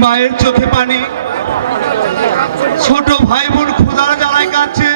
মায়ের চোখে পানি, ছোট ভাই বোন ক্ষুধার জ্বালায় কাটছে,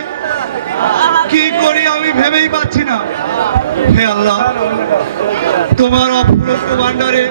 কি করি আমি ভেবেই পাচ্ছি না। হে আল্লাহ, তোমার অফুরন্ত ভান্ডারে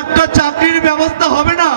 একটা চাকরির ব্যবস্থা হবে না?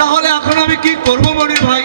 তাহলে এখন আমি কি করবো মনির ভাই?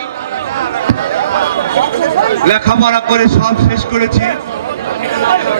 লেখাপড়া করে সব শেষ করেছি,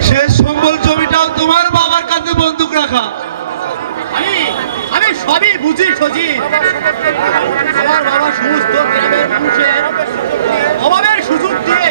শেষ সম্বল জমিটাও তোমার বাবার কাছে বন্দুক রাখা। আমি সবই বুঝি সজি। আমার বাবা সমস্ত গ্রামের মানুষের অভাবের সুযোগ দিয়ে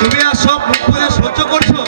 তুমি আর সব মুখ বুঝে সহ্য করছো?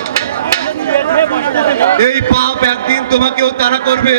এই পাপ একদিন তোমাকেও তারা করবে।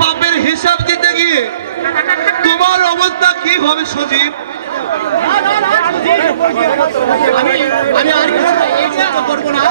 পাপের হিসাব দিতে গিয়ে তোমার অবস্থা কি হবে সজীব? আমি আর কিছু করবো না।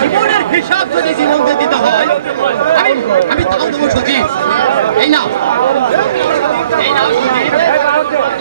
জীবনের হিসাব যদি জীবনকে দিতে হয়, আমি তাও দেবো সচিব। এই নাও, এই নাও সচিব,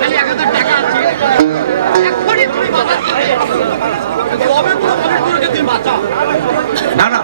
1000 টাকা আছে, এক্ষুনি তুমি বাঁচা। না না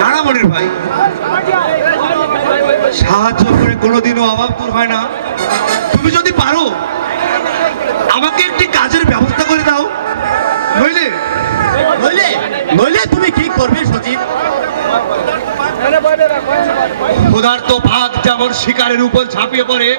না না মনির ভাই, সাহায্য করে কোনোদিনও অভাব দূর হয় না। তুমি যদি পারো আমাকে একটি কাজের ব্যবস্থা করে দাও, নইলে নইলে নইলে তুমি কি করবে সচিব? ক্ষুধার্ত ভাগ যেমন শিকারের উপর ঝাঁপিয়ে পড়ে,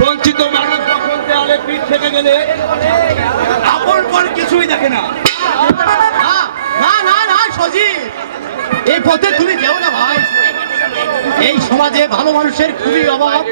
বঞ্চিত মানুষ যখন দেয়ালে পিঠ থেকে গেলে আপন পর কিছুই দেখে না। না না না সচিব, এই পথে তুমি যেও না ভাই। এই সমাজে ভালো মানুষের খুবই অভাব।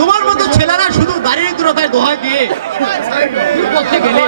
তোমার মতো ছেলেরা শুধু দারিদ্রতায় দোহাই দিয়ে পথে গেলে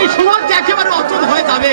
এই সমাজ একেবারে অচল হয়ে যাবে।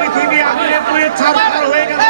পৃথিবী আগুনে পুড়ে ছাড়খার হয়ে গেল।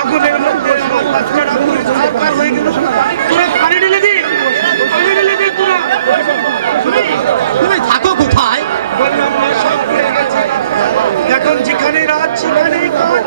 আগুনের মধ্যে আমার বাচ্চারা পুড়ে ছাড়খার হয়ে গেল। তোরা পানি ঢেলে দি, পানি ঢেলে দি। তোরা তুমি থাকো কোথায়? বললাম না, সব পুড়ে গেছে। এখন যেখানে রাত সেখানেই কাজ।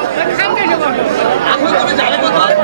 এখন তুমি যাবে কোথায়?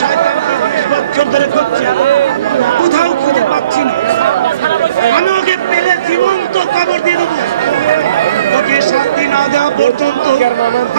শয়তানকে 20 বছর ধরে করছে, কোথাও খুঁজে পাচ্ছি না। আমি ওকে পেলে জীবন্ত কবর দিয়ে দেবো। ওকে শান্তি না দেওয়া পর্যন্ত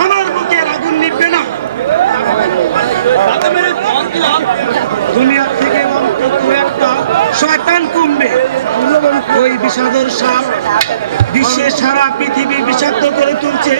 আমার বুকের আগুন নিভবে না। দুনিয়া থেকে অন্তত একটা শয়তান কমবে। ওই বিষাদর সাপ বিশ্বের সারা পৃথিবী বিষাক্ত করে তুলছে।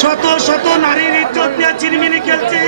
শত শত নারীর ইজ্জত নিয়ে চিরমিনি খেলছে।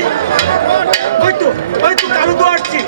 হয়তো কারো তো আসছে।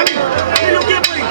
আমি লুকিয়ে পড়ি।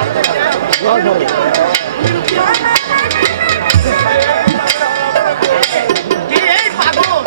এই পাগল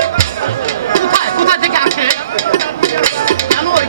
কোথা থেকে আসে?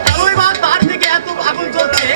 কেনই বা তার থেকে এত আগুন জ্বলছে?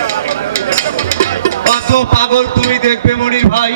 কত পাগল তুমি দেখবে মনির ভাই।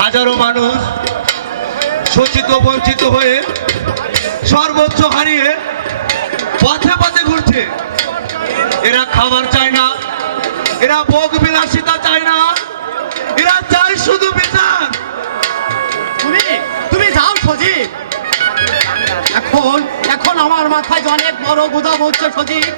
হাজারো মানুষ শোষিত বঞ্চিত হয়ে সর্বোচ্চ হারিয়ে পথে পথে ঘুরছে। এরা খাবার চায় না, এরা ভোগ বিলাসিতা চায় না, এরা চায় শুধু বিচার। তুমি যাও সজীব। এখন আমার মাথায় যে অনেক বড় বোঝা হচ্ছে সজীব।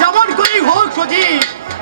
যেমন করেই হোক সজীব,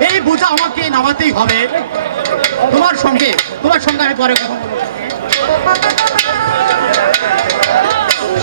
এই বোঝা আমাকে নামাতেই হবে। তোমার সঙ্গে আমি পরে কথা বলবো।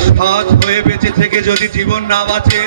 সৎ হয়ে বেঁচে থেকে যদি জীবন না বাঁচে,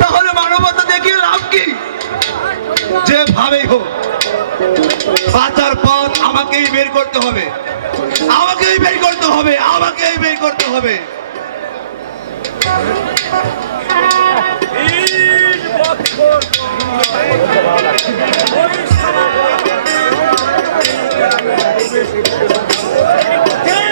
তাহলে মানবতা দেখিয়ে লাভ কি? যেভাবেই হোক বাঁচার পথ আমাকেই বের করতে হবে, আমাকেই বের করতে হবে, আমাকেই বের করতে হবে।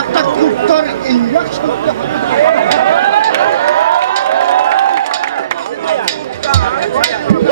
একটা কুত্তার ইঞ্জেকশন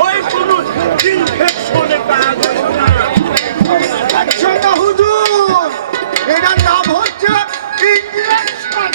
ওই কোনো ইনফেকশনে কাগজ না। আচ্ছা না হুজুর, এটার নাম হচ্ছে ইঞ্জেকশন।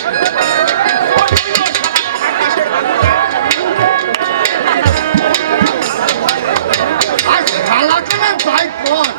আর শালাকে না যাই কর,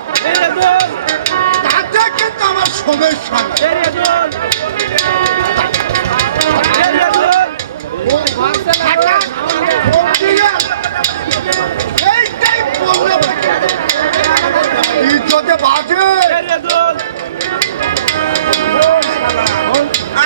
তাতে কিন্তু আমার সমস্যা নেই। এইটাই বললে ইজ্জতে বাজে।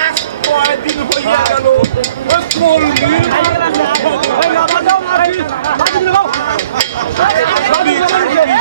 আজ কয়দিন হইয়া গেল ওই কলমি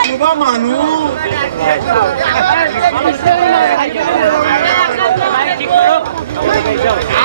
বিধবা মানুষ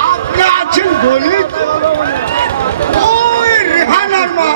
আপনি আছেন বলি তো ওই রেহানার মা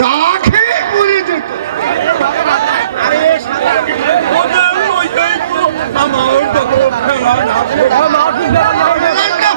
না খেয়ে মরে যেত। আমার দেখো খেলা না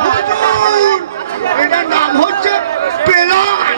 হুজুর, এটার নাম হচ্ছে পেলান।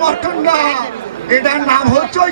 মটন না, এটার নাম হচ্ছে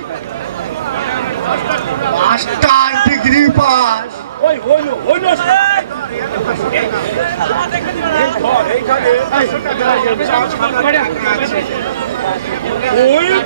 মাস্টার ডিগ্রি পাস। ওই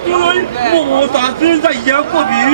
তুই মমতাতে যাইয়া কবি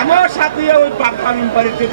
আমার সাথে ওই বাগান বাড়িতে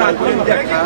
রাত্রে দেখা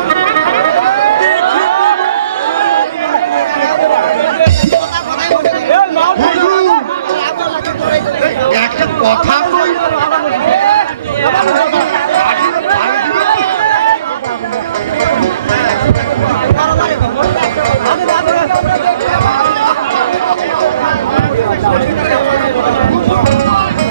একটা কথা কই,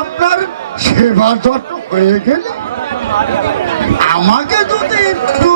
আপনার সেবা যত্ন হয়ে গেলে আমাকে যদি একটু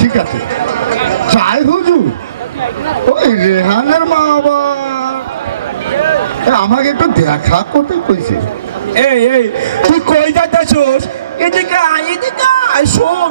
ঠিক আছে যাই হুজুর, ওই রেহানের মা আবার আমাকে একটু দেখা করতে কইছে। এই তুই কই যাচ্ছিস? এদিকে আয়, এদিকে আয়, শোন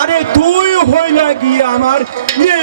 আরে তুই হইলা গিয়ে আমার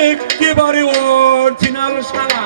একেবারে অরিজিনাল শালা,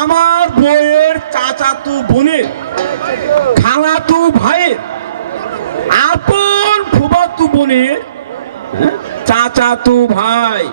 আমার বইয়ের চাচাতু বোনের খালাতু ভাইয়ের আপন ফুফাতু বোনের চাচাতু ভাই।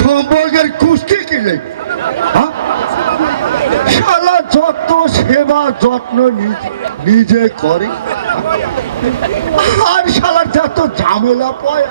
সম্পর্কের কুস্তি কিনে শালা যত সেবা যত্ন নিজে করে, আর শালার যত ঝামেলা পয়।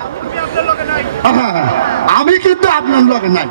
আমি কিন্তু আপনার লগে নাই।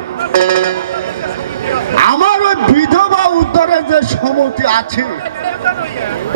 আমার ওই বিধবা উদ্ধারের যে সমিতি আছে,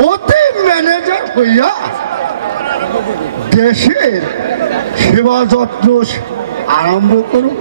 ওতে ম্যানেজার হইয়া দেশের সেবা যত্ন আরম্ভ করুন।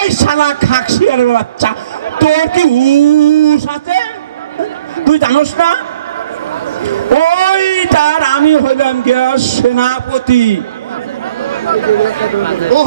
এই শালা খাকশিয়ারের বাচ্চা, তোর কি হুশ আছে? তুই জানোস না ওইটার আমি হইলাম গিয়া সেনাপতি। ও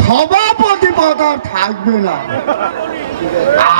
সভাপতি পদ আর থাকবে না,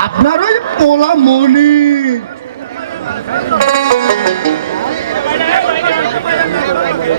আপনার ওই পোলা মনি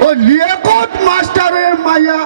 ও লিয়াকত মাস্টারের মাইয়া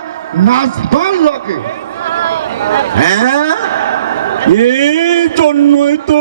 নাজবান লোকে। হ্যাঁ, এই জন্যই তো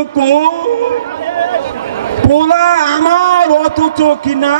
পোলা আমার, অথচ কিনা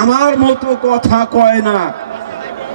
আমার মতো কথা কয় না।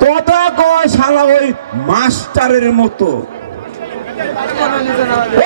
কথা কয় শালা ওই মাস্টারের মতো।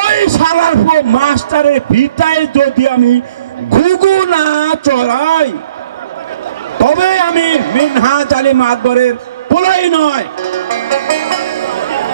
ওই শালার মাস্টারের ভিটায় যদি আমি ঘুঘু না চড়াই তবে আমি মিনহাজ আলী মাতবরের পোলাই নয়।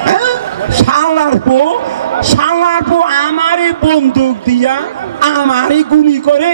হ্যাঁ? শালার পো আমারই বন্দুক দিয়া আমারই গুলি করে।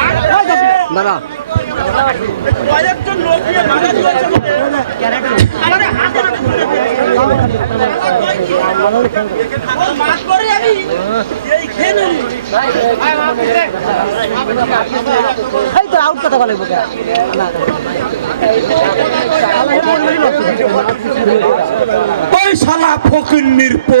ওই শালা ফকিন্নির পো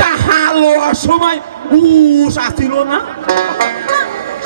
তাহা লওয়ার সময় উস আসিল না,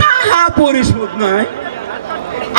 তাহা পরিশোধ নাই।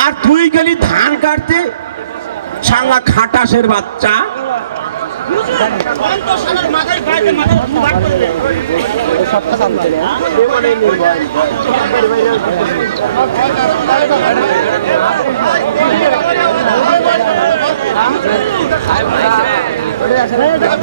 আর তুই গেলি ধান কাটতে, শালা খাটাসের বাচ্চা।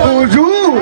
হুজুর,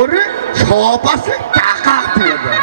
ওরে সব আছে, টাকা দিয়ে দেন।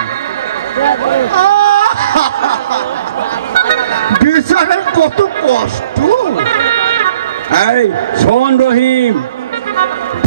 বিচারের কত কষ্ট। এই শোন রহিম,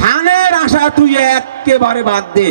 ধানের আশা তুই একেবারে বাদ দে।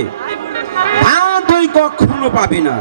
ধান তুই কখনো পাবি না।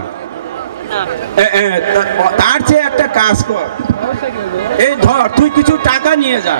তার চেয়ে একটা কাজ কর, এই ধর তুই কিছু টাকা নিয়ে যা।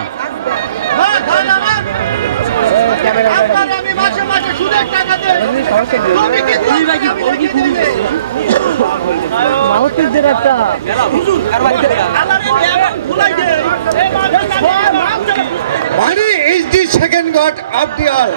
মানে is the second god of the all.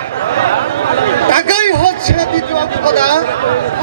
টাকাই হচ্ছে দ্বিতীয় খোদা,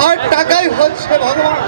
আর টাকাই হচ্ছে ভগবান।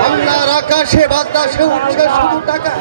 বাংলার আকাশে বাতাসে উঠছে শুধু টাকা,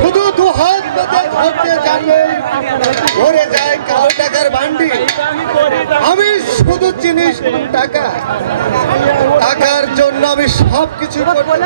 শুধু দু হাত পেতে ধরতে জানলে ভরে যায় কালো টাকার বান্ডি। আমি শুধু চিনি শুধু টাকা, টাকার জন্য আমি সব কিছু করতে পারি।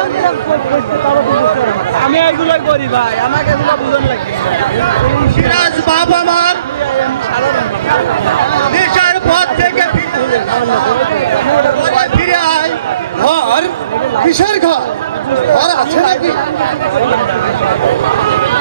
আমি এগুলো করি ভাই, আমাকে এগুলো বুঝন লাগে। সিরাজ বাবা আমার নেশার পথ থেকে ফিরে আয়। ঘর কিসের ঘর? ঘর আছে নাকি?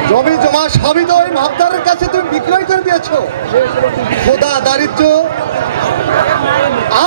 জমি জমা সবই তো ওই মাপদারের কাছে তুমি বিক্রয় করে দিয়েছো। খোদা দারিদ্র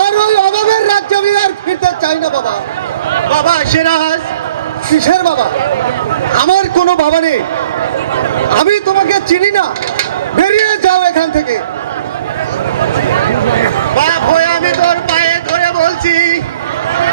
আর ওই অভাবের রাজ্যে আমি আর ফিরতে চাই না বাবা। বাবা সিরাজ, কিসের বাবা? আমার কোনো বাবা নেই, আমি তোমাকে চিনি না, বেরিয়ে যাও এখান থেকে। বাপ হয়ে আমি তোর পায়ে ধরে বলছি,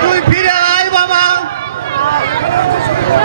তুই ফিরে আয় বাবা।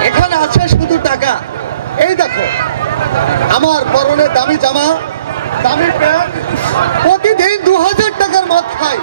এখানে আছে শুধু টাকা। এই দেখো আমার পরনে দামি জামা, দামি প্যান্ট, প্রতিদিন 2000 টাকার মদ খাই।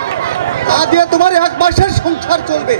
তা দিয়ে তোমার 1 মাসের সংসার চলবে।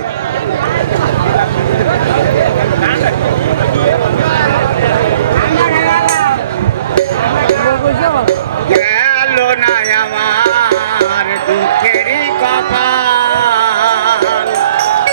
গেল না আমার দুঃখেরই কপাল,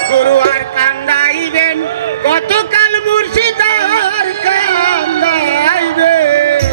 গুরু আর কান্দাইবেন গতকাল মুর্শিদার কান্দাইবেন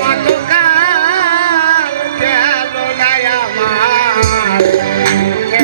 গতকাল। গেল না আমার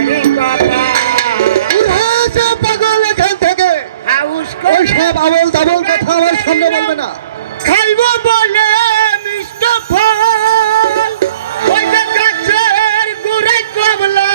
দুঃখেরই কপাল। উড়ে যা পাগল এখান থেকে। হাউস ওই করে সব আবল তাবল কথা আমার সামনে বলবে না। খাইব বলে মিষ্ট ফল, ওই যে গাছের গুড়াই কমলা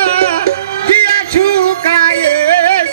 দিয়া শুকায়ে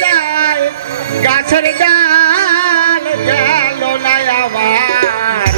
যায়, গাছের ডাল গেল না আমার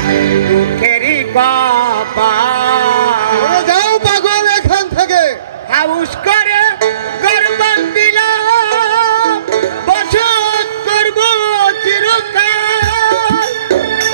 দুঃখেরই কপাল। উড়ে যাও পাগল এখান থেকে। হাউস করে গরবান দিলাম, বসত করব চিরকাল।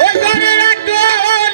ওই ঘরের আগুন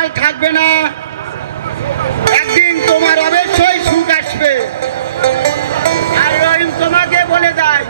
চিরকাল থাকবে না, একদিন তোমার অবশ্যই সুখ আসবে। আর রহিম তোমাকে বলে যায়,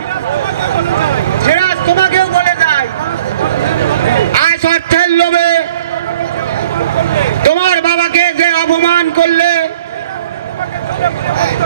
সিরাজ তোমাকেও বলে যায়, আজ অর্থের লোভে তোমার বাবাকে যে অপমান করলে,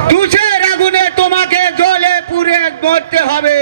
তুষের আগুনে তোমাকে জ্বলে পুড়ে মরতে হবে,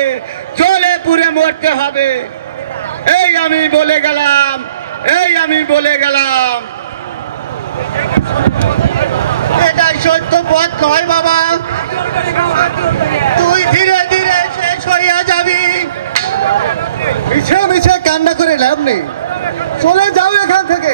জ্বলে পুড়ে মরতে হবে। এই আমি বলে গেলাম, এই আমি বলে গেলাম। এটাই সত্য পথ নয় বাবা, তুই ধীরে ধীরে শেষ হইয়া যাবি। মিছে মিছে কান্না করে লাভ নেই, চলে যাও এখান থেকে।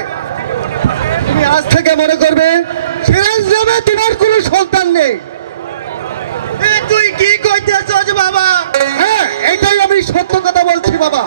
তুমি আজ থেকে মনে করবে সিরাজ নামে তোমার কোনো সন্তান নেই। তুই কি কইতেছস বাবা? হ্যাঁ, এইটাই আমি সত্য কথা বলছি বাবা।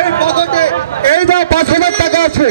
এই পকেটে এই যা 5,000 টাকা আছে,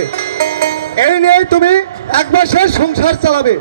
এই নিয়ে তুমি 1 মাসের সংসার চালাবে।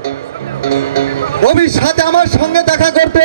ভবিষ্যতে আমার সঙ্গে দেখা করতে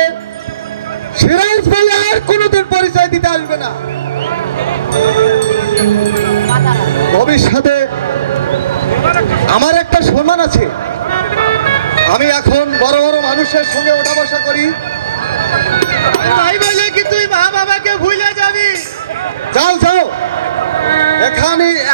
সিরাজ বলে আর কোনোদিন পরিচয় দিতে আসবে না। ভবিষ্যতে আমার একটা সম্মান আছে, আমি এখন বড় বড় মানুষের সঙ্গে ওঠা বসা করি। তাই বলে কি তুই মা বাবাকে ভুলে যাবি? যাও যাও,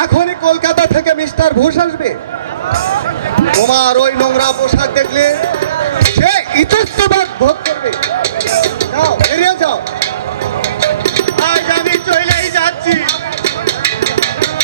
এখনই কলকাতা থেকে মিস্টার ঘোষ আসবে। তোমার ওই নোংরা পোশাক দেখলে সে ইতস্তত বোধ করবে। যাও, বেরিয়ে যাও। আজ আমি চলেই যাচ্ছি,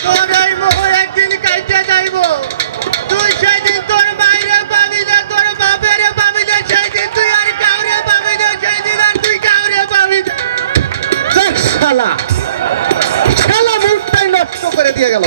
তোর এই মোহ একদিন কাইতে যাইব। তুই সেদিন তোর মায়ের পাবি না, তোর বাপের পাবি না, সেদিন তুই আর কাউরে পাবি না, সেদিন আর তুই কাউরে পাবি না। শালা শালা মুখটাই নষ্ট করে দিয়ে গেল।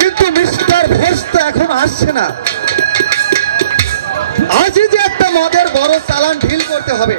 কিন্তু মিস্টার ঘোষ তো এখন আসছে না। আজই যে একটা মদের বড় চালান ঢিল করতে হবে।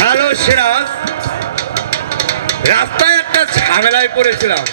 হ্যালো সিরাজ, রাস্তায় একটা ঝামেলায় পড়েছিলাম।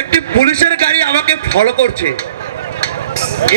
একটি পুলিশের গাড়ি আমাকে ফলো করছে।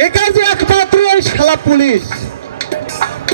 একা যে একমাত্র ওই শালা পুলিশ,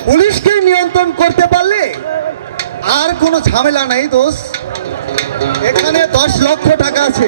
পুলিশকে নিয়ন্ত্রণ করতে পারলে আর কোনো ঝামেলা নাই দোস্ত। এখানে 10 লক্ষ টাকা আছে।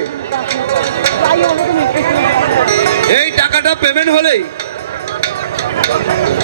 এই টাকাটা পেমেন্ট হলেই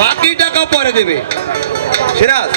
বাকি টাকা পরে দেবে। সিরাজ,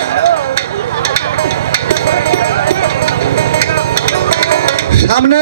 সামনে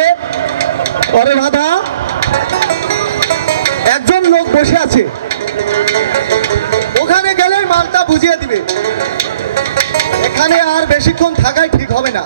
পরে বাধা একজন লোক বসে আছে, ওখানে গেলে মালটা বুঝিয়ে দিবে। এখানে আর বেশিক্ষণ থাকাই ঠিক হবে না।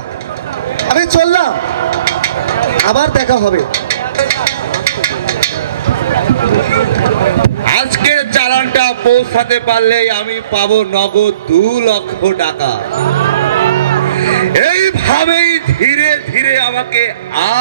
আমি চললাম, আবার দেখা হবে। আজকের চালানটা পৌঁছাতে পারলেই আমি পাবো নগদ 2 লক্ষ টাকা। এইভাবেই ধীরে ধীরে আমাকে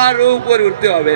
আরো উপরে উঠতে হবে।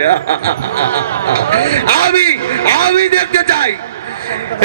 আমি দেখতে চাই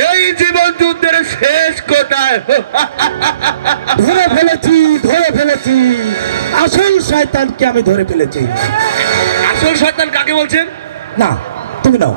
এই জীবন যুদ্ধের শেষ কোথায়। ধরে ফেলেছি, আসল শয়তানকে আমি ধরে ফেলেছি। আসল শয়তান কাকে বলছেন? না, তুমি নাও।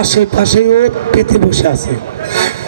আশেপাশে ও পেতে বসে আছে।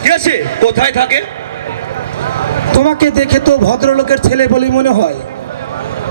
কে আছে? কোথায় থাকে? তোমাকে দেখে তো ভদ্রলোকের ছেলে বলে মনে হয়।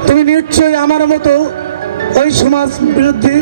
তুমি নিশ্চয়ই আমার মতো ওই সমাজ বিরোধী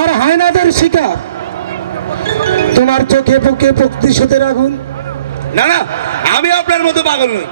আর হায়নাদের শিকার। তোমার চোখে বুকে প্রতিশোধের আগুন। না না, আমি আপনার মতো পাগল নই।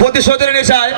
প্রতিশোধের নেশায়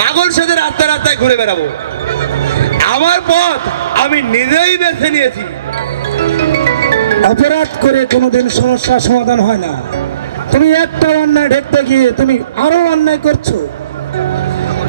পাগল সেজে রাস্তায় রাস্তায় ঘুরে বেড়াবো। আমার পথ আমি নিজেই বেছে নিয়েছি। অপরাধ করে কোনোদিন সমস্যার সমাধান হয় না। তুমি একটা অন্যায় ঢেকতে গিয়ে তুমি আরো অন্যায় করছো,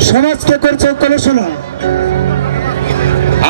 সমাজকে করছো কলুষণ।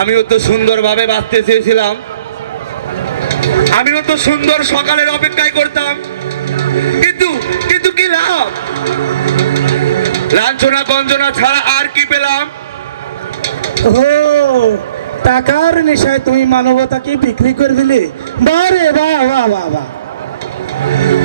আমিও তো সুন্দরভাবে বাঁচতে চেয়েছিলাম, আমিও তো সুন্দর সকালের অপেক্ষায় করতাম, কিন্তু কি লাভ? লাঞ্ছনা গঞ্জনা ছাড়া আর কি পেলাম? ও, টাকার নেশায় তুমি মানবতাকে বিক্রি করে দিলে। বারে বাহ বাহ বাহ বাহ।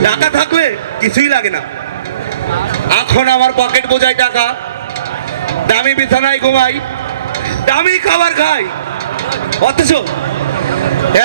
টাকা থাকলে কিছুই লাগে না। এখন আমার পকেট বোঝাই টাকা, দামি বিছানায় ঘুমাই, দামি খাবার খাই, অথচ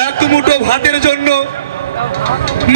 এক মুঠো ভাতের জন্য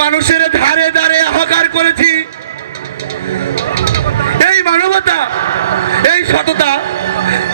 মানুষের ধারে ধারে হাহাকার করেছি। এই মানুষ সততা, এই সততা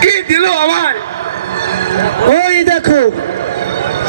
কি দিল আমায়? ওই দেখো,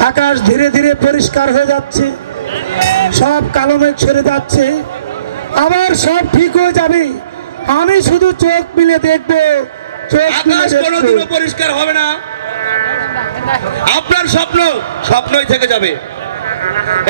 আকাশ ধীরে ধীরে পরিষ্কার হয়ে যাচ্ছে, সব কালো মেঘ ছেড়ে যাচ্ছে, আবার সব ঠিক হয়ে যাবে। আমি শুধু চোখ মিলে দেখবো, চোখ মিলে আকাশ দেখবো। কোনোদিনও পরিষ্কার হবে না। আপনার স্বপ্ন স্বপ্নই থেকে যাবে।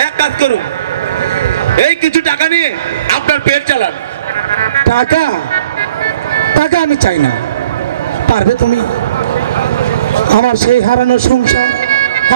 এক কাজ করুন, এই কিছু টাকা নিয়ে আপনার পেট চালান। টাকা টাকা আমি চাই না। পারবে তুমি? আমার সেই হারানো সংসার,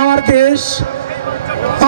আমার দেশ,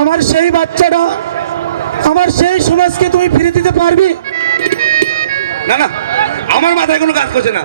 আমার সেই বাচ্চাটা, আমার সেই সমাজকে তুমি ফিরে দিতে পারবে? না না, আমার মাথায় কোনো কাজ করছে না।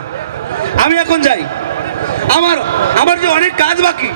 আমি এখন যাই, আমার যে অনেক কাজ বাকি।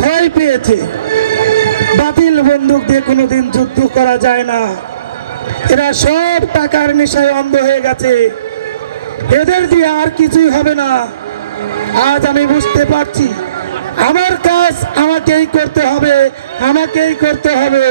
ভয় পেয়েছে। বাতিল বন্দুক দিয়ে কোনোদিন যুদ্ধ করা যায় না। এরা সব টাকার নেশায় অন্ধ হয়ে গেছে, এদের দিয়ে আর কিছুই হবে না। আজ আমি বুঝতে পারছি, আমার কাজ আমাকেই করতে হবে, আমাকেই করতে হবে।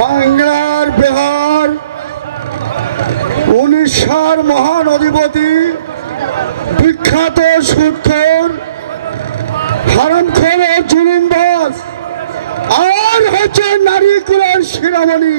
বাংলার বিহার, উড়িষ্যার মহান অধিপতি, বিখ্যাত সুদখোর, হারামখোর ও জুলুমবাজ, আর হচ্ছে নারী কুলের শিরোমণি,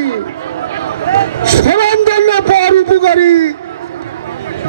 স্বনামধন্য পর উপকারী,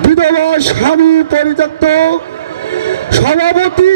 বিধবা স্বামী পরিত্যক্ত সভাপতি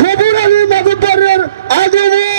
গবুর আলী মাধববাড়ির আগমন।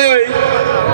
ওই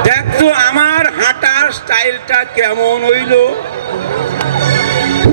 দেখ তো আমার হাঁটার স্টাইলটা কেমন হইল?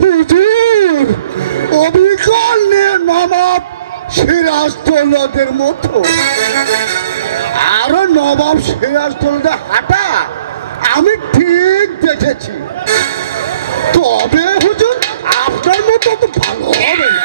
হুজুর, অবিকল নবাব সিরাজদৌলতের মতো। আরো নবাব সিরাজদৌলতের হাঁটা আমি ঠিক দেখেছি, তবে হুজুর আপনার মতো তো ভালো হবে না।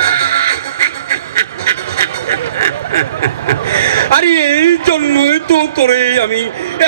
আরে এই জন্যই তো তোরে আমি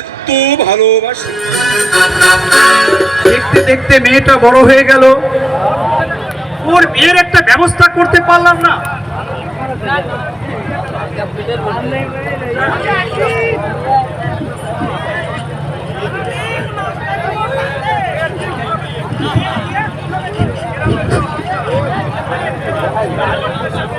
এত ভালোবাসি। দেখতে দেখতে মেয়েটা বড় হয়ে গেল, ওর বিয়ের একটা ব্যবস্থা করতে পারলাম না।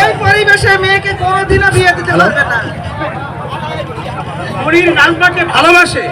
এই পরিবেশে মেয়েকে কোনোদিনও বিয়ে দিতে পারবে না। মনির নাজমাকে ভালোবাসে।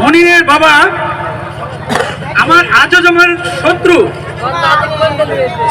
মনিরের বাবা আমার আজও যেমন শত্রু,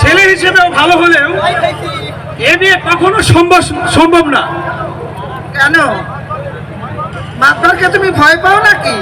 ছেলে হিসেবেও ভালো হলেও এ বিয়ে কখনো সম্ভব না। কেন? মাতারকে তুমি ভয় পাও নাকি?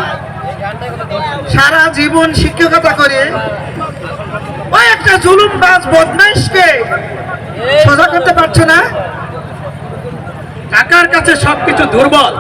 সারা জীবন শিক্ষকতা করে ওই একটা জুলুমবাজ বদমাইশকে সোজা করতে পারছো না? টাকার কাছে সবকিছু দুর্বল।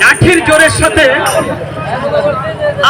লাঠির জোরের সাথে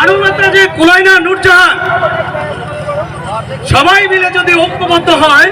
আরো মাত্রা যে কুলায় না নূরজাহান। সবাই মিলে যদি ঐক্যবদ্ধ হয়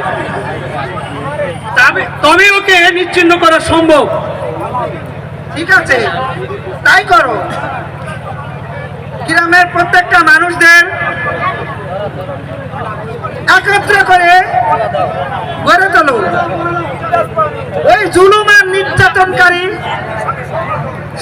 তবে ওকে নিশ্চিহ্ন করা সম্ভব। ঠিক আছে, তাই করো। গ্রামের প্রত্যেকটা মানুষদের একত্র করে গড়ে তোলো। ওই জুলুম আর নির্যাতনকারী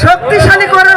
শক্তিশালী করে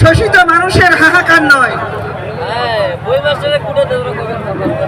শোষিত মানুষের হাহাকার নয়,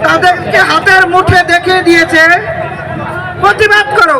তাদেরকে হাতের মুঠে দেখিয়ে দিয়েছে। প্রতিবাদ করো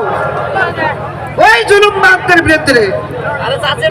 ওই জুলুমবাদদের বিরুদ্ধে।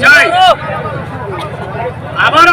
যাই, আবার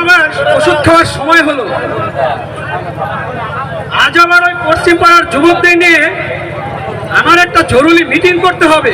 ওষুধ খাওয়ার সময় হলো। আজ আবার ওই পশ্চিম পাড়ার যুবকদের নিয়ে আমার একটা জরুরি মিটিং করতে হবে।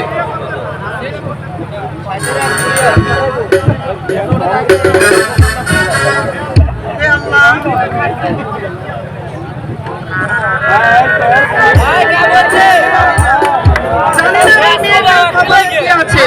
হে আল্লাহ, জানি না এই মেয়েটার কপালে কি আছে।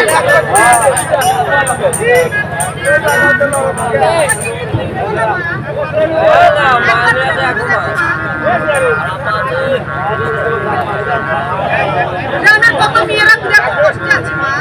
গ্রামের কত মেয়েরা ঘুরে কষ্টে আছে মা।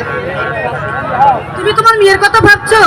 তুমি তোমার মেয়ের কথা ভাবছো?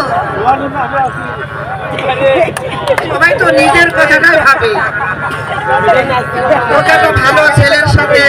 সবাই তো নিজের কথাটাই ভাবে। ওকে তো ভালো ছেলের সাথে,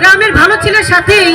গ্রামের ভালো ছেলের সাথেই,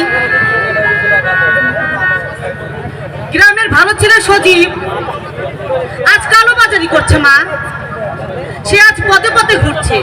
গ্রামের ভালো ছেলে সজীব আজ কালো বাজারি করছে মা। সে আজ পদে পদে ঘুরছে,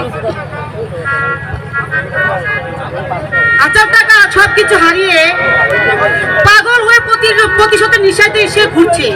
হাজার টাকা সবকিছু হারিয়ে পাগল হয়ে প্রতিশোধের নিশাতে এসে ঘুরছে।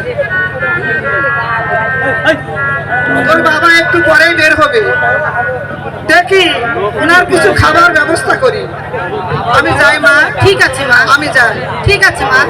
তোর বাবা একটু পরেই বের হবে, দেখি ওনার কিছু খাবার ব্যবস্থা করি। আমি যাই মা। ঠিক আছে মা, আমি যাই। ঠিক আছে মা।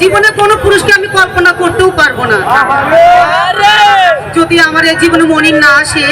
জীবনে কোনো পুরুষকে আমি কল্পনা করতেও পারবো না। যদি আমার এই জীবনে মনির না আসে,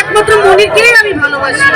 একমাত্র মনিরকেই আমি ভালোবাসি।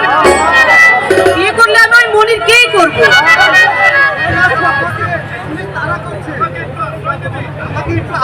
বিয়ে করলে আমি ওই মনিরকেই করবো।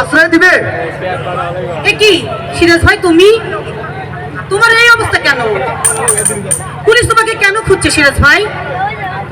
আশ্রয় দিবে? এ কি সিরাজ ভাই, তুমি, তোমার এই অবস্থা কেন? পুলিশ তোমাকে কেন খুঁজছে সিরাজ ভাই?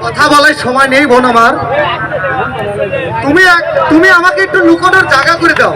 কথা বলার সময় নেই বোন আমার। তুমি আমাকে একটু লুকোনোর জায়গা করে দাও।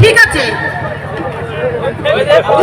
ঠিক আছে,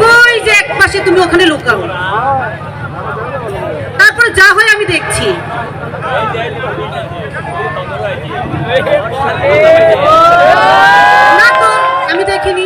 ওই যে এক পাশে তুমি ওখানে লুকাও, তারপরে যা হয় আমি দেখছি। না তো, আমি দেখিনি,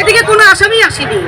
এদিকে কোনো আসামি আসেনি।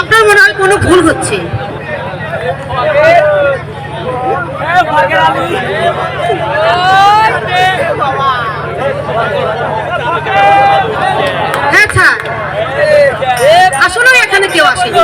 আপনার মনে হয় কোনো ভুল হচ্ছে। হ্যাঁ স্যার, আসলে এখানে কেউ আসেনি।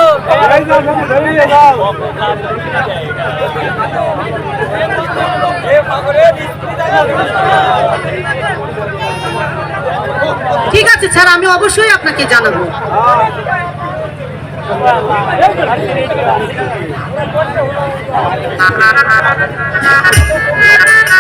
ঠিক আছে স্যার, আমি অবশ্যই আপনাকে জানাবো।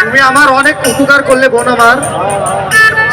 তুমি আমার অনেক উপকার করলে বোন আমার।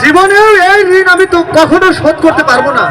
জীবনেও এই ঋণ আমি তো কখনো শোধ করতে পারবো না।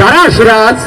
দাঁড়া সিরাজ,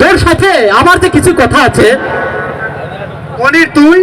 তোর সাথে আমার যে কিছু কথা আছে। মনির, তুই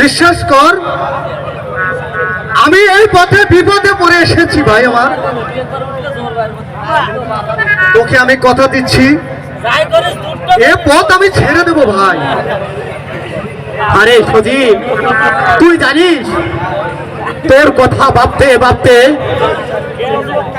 বিশ্বাস কর, আমি এই পথে বিপদে পড়ে এসেছি ভাই আমার। তোকে আমি কথা দিচ্ছি, এ পথ আমি ছেড়ে দেবো ভাই। আরে সজীব, তুই জানিস তোর কথা ভাবতে ভাবতে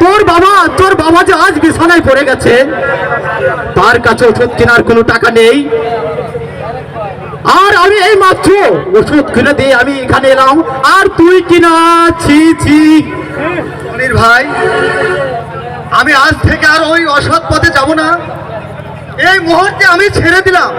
তোর বাবা যে আজ বিছানায় পড়ে গেছে, তার কাছে ওষুধ কেনার কোনো টাকা নেই। আর আমি এই মাত্র ওষুধ কিনে দিয়ে আমি এখানে এলাম, আর তুই কিনা ছি ছি। মনির ভাই, আমি আজ থেকে আর ওই অসৎ পথে যাব না। এই মুহূর্তে আমি ছেড়ে দিলাম।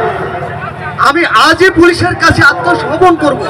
আমি আজই পুলিশের কাছে আত্মসমর্পণ করব।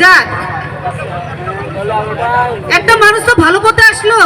যাক, একটা মানুষ তো ভালো পথে আসলো।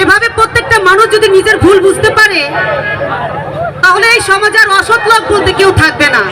এভাবে প্রত্যেকটা মানুষ যদি নিজের ভুল বুঝতে পারে, তাহলে এই সমাজে আর অসৎ লোক বলতে কেউ থাকবে না।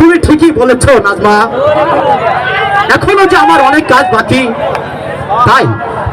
তুমি ঠিকই বলেছ নাজমা। এখনো যে আমার অনেক কাজ বাকি,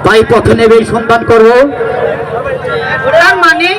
তাই পথে নেবেই সন্ধান করবো। তার মানে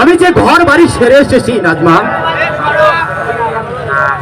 আমি যে ঘর বাড়ি সেরে এসেছি নাজমা,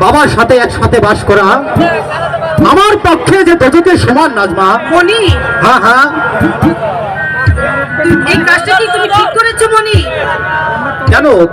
বাবার সাথে একসাথে বাস করা আমার পক্ষে যে দোজকের সমান নাজমা। মনি, হ্যাঁ হ্যাঁ, এই কাজটা কি তুমি ঠিক করেছো মনি?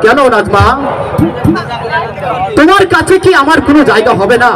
কেন নাজমা, তোমার কাছে কি আমার কোনো জায়গা হবে না?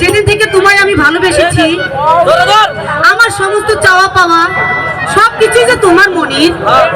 যেদিন থেকে তোমায় আমি ভালোবেসেছি, আমার সমস্ত চাওয়া পাওয়া সবকিছুই যে তোমার মনির।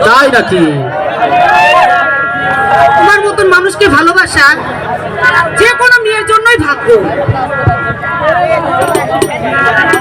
তাই নাকি? তোমার মতন মানুষকে ভালোবাসা যে কোনো মেয়ের জন্যই ভাগ্য।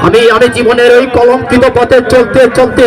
আমি জীবনের ওই কলঙ্কিত পথে চলতে চলতে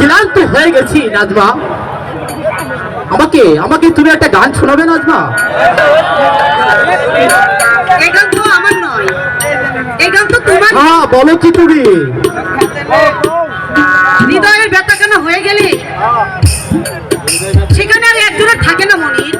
ক্লান্ত হয়ে গেছি নাজমা। আমাকে আমাকে তুমি একটা গান শোনাবে নাজমা? এই গান তো আমার নয়, এই গান তো তোমার। হ্যাঁ বলো কি তুমি? হৃদয়ের ব্যথা কেন হয়ে গেলে সেখানে আর একজনের থাকে না মনির।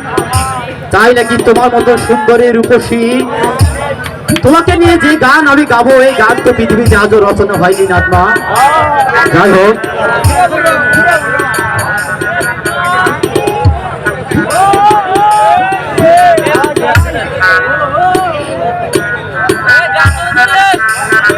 তাই নাকি? তোমার মতো সুন্দরী রূপসী তোমাকে নিয়ে যে গান আমি গাবো, এই গান তো পৃথিবীতে আজও রচনা হয়নি নাজমা। যাই হোক,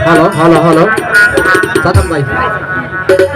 হ্যালো হ্যালো হ্যালো সাদাম ভাই,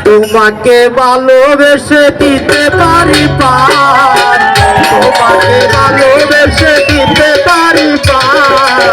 তোমাকে ভালোবেসে দিতে পারি পার, তোমাকে ভালোবেসে দিতে পারি পার,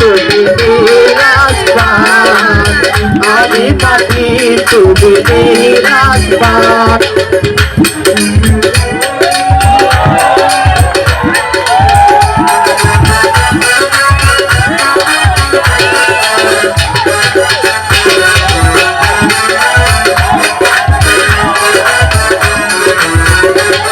তুমি নিরাশবান, আমি মাটি তুমি নিরাশবান।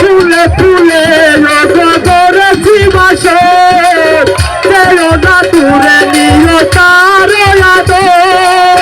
ফুলে ফুলে ধরেছি বাসে, তেরো না দূরে নিও তার আদর।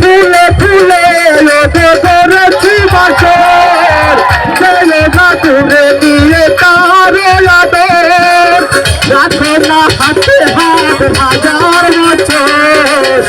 ফুলে ফুলে ধরেছি বাসে, তেরো না দূরে নিয়ে তার আদর। রাখো না হাতে হাত হাজার বছর,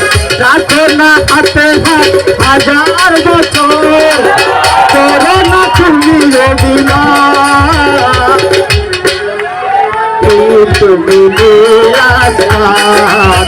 রাখো না হাতে হাত হাজার বছর, করো না তুমি অভিমান, তুমি নিরাশবান,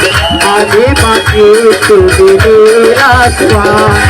আমি মাটি তুমি নিরাশবান।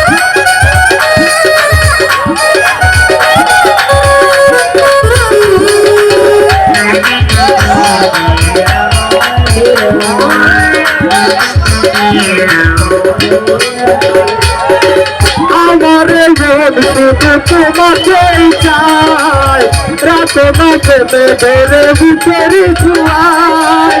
আমার মন শুধু তোমাকেই চায়, রাত না পেতে ধরে বুকের ছুয়ায়।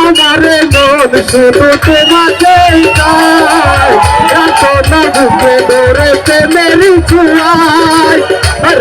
আমার মন শুধু তোমাকেই চায়, রাত না বুকে ধরে প্রেমের ছুয়ায়।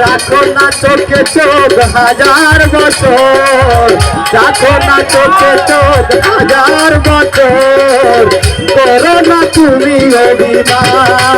রাখো না চোখে চোখ হাজার বছর, রাখো না চোখে চোখ হাজার বছর, করো না তুমি অভিমান,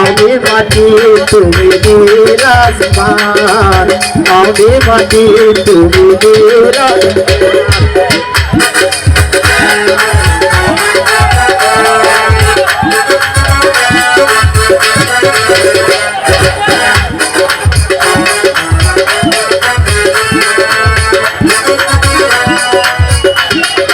আমি মাটি তুমি নিরাশবান, আমি মাটি তুমি নিরাশবান।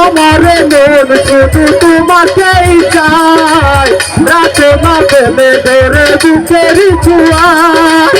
আমার মন শুধু তোমাকেই চায়, রাতে না পেলে ধরে বুকের ছুয়ায়।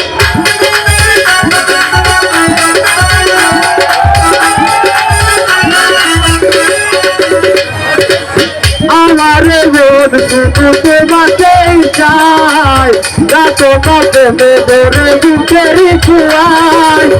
আমার মন শুধু তোমাকেই চায়, রাতে না পেলে ধরে বুকের ছুয়ায়।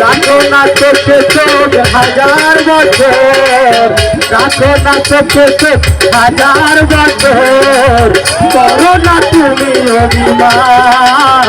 রাখো না চোখে চোখ হাজার বছর, রাখো না চোখে চোখ হাজার বছর, করো না তুমি অভিমান,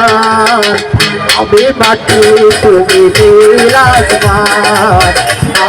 আমি মাটি তুমি নিরাশবান,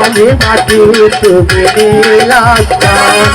আমি মাটি তুমি নিরাশবান।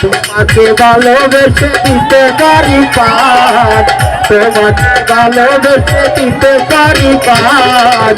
তোমাকে ভালোবেসে দিতে পারি পার, তোমাকে ভালোবেসে দিতে পারি পার,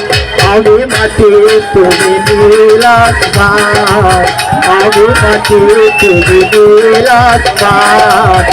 আমি মাটি তুমি নিরাশবান, আমি মাটি তুমি নিরাশবান,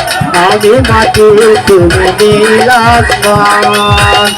আমি মাটি তুমি নিরাশবান।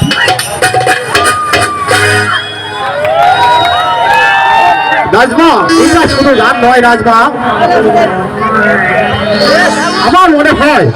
নাজমা, এটা শুধু গান নয় নাজমা, আমার মনে হয়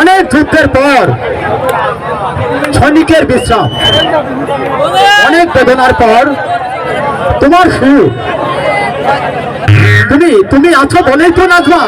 অনেক যুদ্ধের পর সৈনিকের বিশ্রাম। অনেক বেদনার পর তোমার সুর। তুমি আছো বলেই তো নাজমা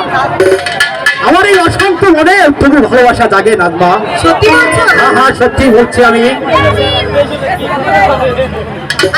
আমার এই অশান্ত মনে তুমি ভালোবাসা জাগে নাজমা। সত্যি বলছো? হ্যাঁ হ্যাঁ সত্যি বলছি আমি।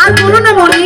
আর বলো না মনি,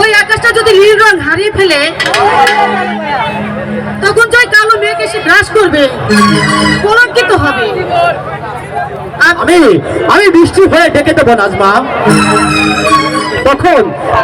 ওই আকাশটা যদি নীল রং হারিয়ে ফেলে তখন জয় কালো মেঘ এসে গ্রাস করবে, কলঙ্কিত হবে। আমি বৃষ্টি হয়ে ডেকে দেবো নাজমা।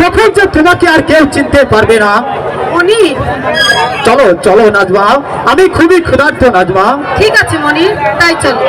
তখন যে তোমাকে আর কেউ চিনতে পারবে না। মনি, চলো চলো নাজমা, আমি খুবই ক্ষুধার্ত নাজমা। ঠিক আছে মনি, তাই চলো।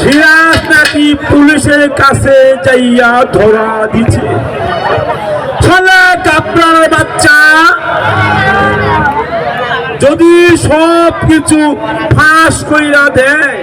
সিরাজ নাকি পুলিশের কাছে যাইয়া ধরা দিছে। শালা কাপড়ার বাচ্চা, যদি সব কিছু ফাঁস কইরা দেয়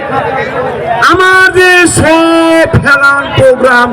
আমাদের সব ফেলার প্রোগ্রাম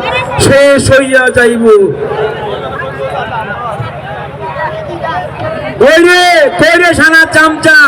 শেষ হইয়া যাইব। কইরে শালা চামচা,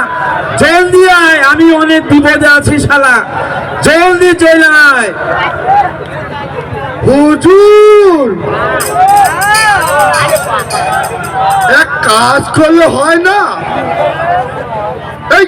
জলদি আয়, আমি অনেক বিপদে আছি শালা, জলদি চলে আয়। হুজুর, এক কাজ করলে হয় না? এই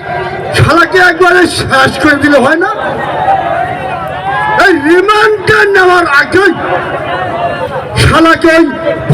শালাকে একবারে শেষ করে দিলে হয় না? এই রিমান্ডটা নেওয়ার আগে শালাকে ওই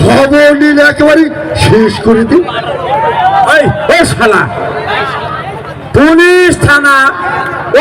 ভবনীল একেবারে শেষ করে দিই। ও শালা, পুলিশ থানা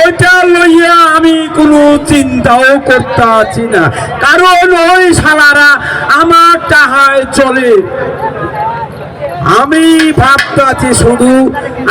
ওইটা লইয়া আমি কোনো চিন্তাও করতে আছি না, কারণ ওই শালারা আমার টাহায় চলে। আমি ভাবতে আছি শুধু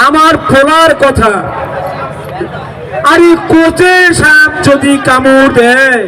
আমার খোলার কথা। আর কোচের সাপ যদি কামড় দেয়,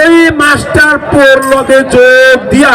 ওই মাস্টার পোর লগে যোগ দিয়া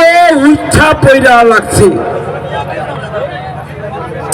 ও ইচ্ছা পয়রা লাগছে।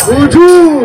হুজুর,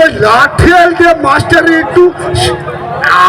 ওই লাঠিয়াল দিয়ে মাস্টারে একটু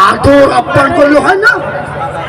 আদর আপ্যায়ন করলে হয় না?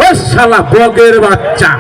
ও শালা বগের বাচ্চা,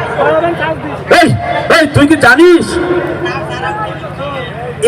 এই তুই কি জানিস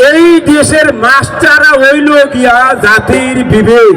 এই দেশের মাস্টাররা হইল গিয়া জাতির বিবেক।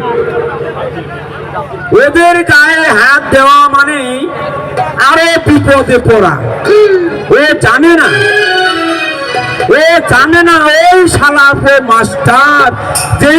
ওদের গায়ে হাত দেওয়া মানে আরো বিপদে পড়া। ও জানে না ওই শালার মাস্টার যে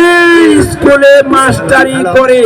স্কুলে মাস্টারি করে,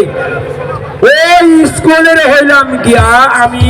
ওই স্কুলের হইলাম গিয়া আমি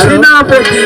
সেনাপতি।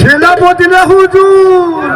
সেনাপতি না হুজুর,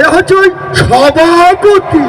এ হচ্ছে ওই সভাপতি।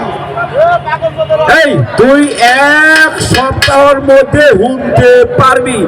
এই তুই এক সপ্তাহের মধ্যে শুনতে পারবি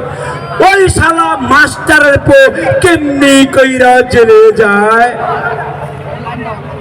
ওই শালা মাস্টারের পর কেমনি কইরা জেলে যায়।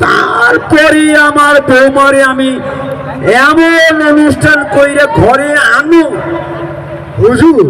তারপরে আমার বৌমারে আমি এমন অনুষ্ঠান কইরা ঘরে আনু। হুজুর,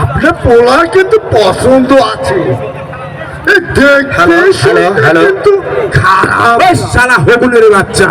আপনার পোলার কিন্তু পছন্দ আছে, কিন্তু খারাপ। ওই শালা হগুনের বাচ্চা,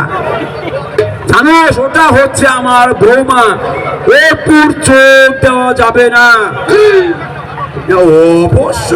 জানোস ওটা হচ্ছে আমার বৌমা, ওর চোখ দেওয়া যাবে না। অবশ্য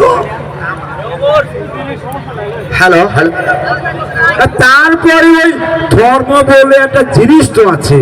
তারপরে ওই ধর্ম বলে একটা জিনিস তো আছে।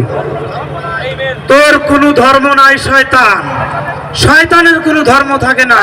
তোর কোনো ধর্ম নাই শয়তান, শয়তানের কোনো ধর্ম থাকে না।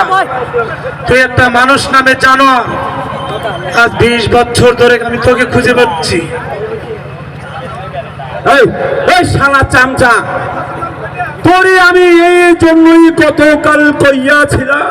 তুই একটা মানুষ নামে জানোয়ার। আজ 20 বছর ধরে আমি তোকে খুঁজে পাচ্ছি। এই শালা চামচা, তোরে আমি এই জন্যই গতকাল কইয়াছিলাম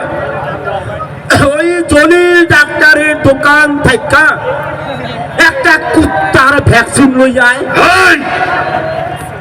ওই জলিল ডাক্তারের দোকান থেকে একটা কুত্তার ভ্যাকসিন লই যায়।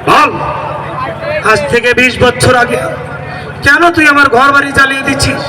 বল, আজ থেকে 20 বছর আগে কেন তুই আমার ঘর বাড়ি জ্বালিয়ে দিচ্ছিস?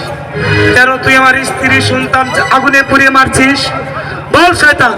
কেন তুই আমার স্ত্রী সন্তান আগুনে পুড়িয়ে মারছিস? বল শয়তান।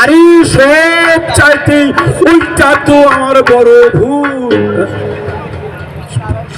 আরে সব চাইতে ওইটা তো আমার বড় ভুল।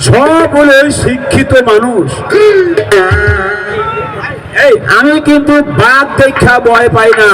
সব হলে শিক্ষিত মানুষ। এই আমি কিন্তু বাদ দেখা ভয় পাই না।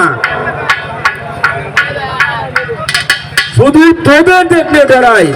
শুধু তোদের দেখলে দাঁড়াই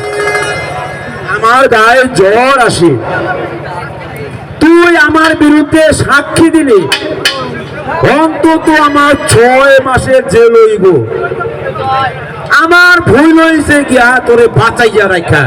আমার গায়ে জ্বর আসে। তুই আমার বিরুদ্ধে সাক্ষী দিলি, অন্তত আমার 6 মাসের জেল হইব। আমার ভুল হয়েছে গিয়া তোরে বাঁচাইয়া রাখা।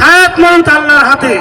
হাত মৌত আল্লাহর হাতে।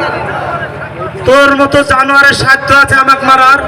তোর মতো জানোয়ারের সাধ্য আছে আমাকে মারার?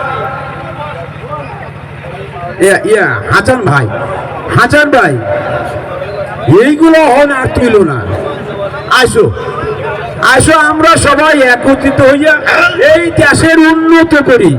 হাসান ভাই এইগুলো হন আর তুইল না। আসো আসো, আমরা সবাই একত্রিত হইয়া এই দেশের উন্নত করি।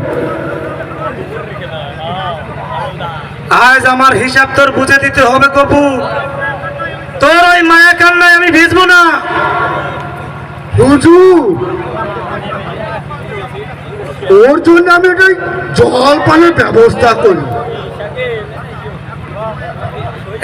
আজ আমার হিসাব তোর বুঝে দিতে হবে কপু। তোর ওই মায়া কান্নায় আমি ভিজবো না। হুজুর, ওর জন্য আমি একটা জল পানের ব্যবস্থা করি।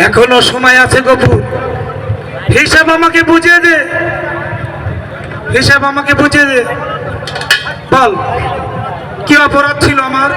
এখনো সময় আছে কপু, হিসাব আমাকে বুঝিয়ে দে, হিসাব আমাকে বুঝিয়ে দে। বল, কি অপরাধ ছিল আমার?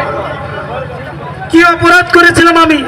কি অপরাধ করেছিলাম আমি?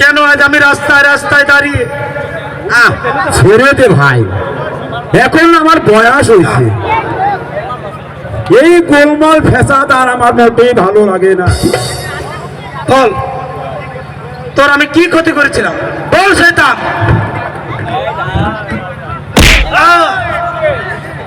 কেন আজ আমি রাস্তায় রাস্তায় দাঁড়িয়ে? ছেড়ে দে ভাই, এখন আমার বয়স হয়েছে। এই গোলমাল ফেসাদ আর আমার মোটেই ভালো লাগে না। বল, তোর আমি কি ক্ষতি করেছিলাম? বল শয়তান।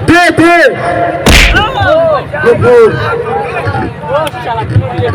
দে দে গফুর,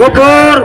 গফুর,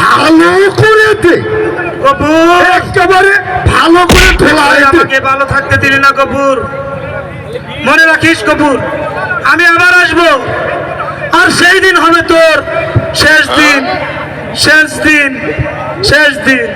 ভালো করে দে, গফুর, একেবারে ভালো করে তুই আমাকে ভালো থাকতে দিলি না গফুর। মনে রাখিস গফুর, আমি আবার আসবো, আর সেই দিন হবে তোর শেষ দিন, শেষ দিন, শেষ দিন।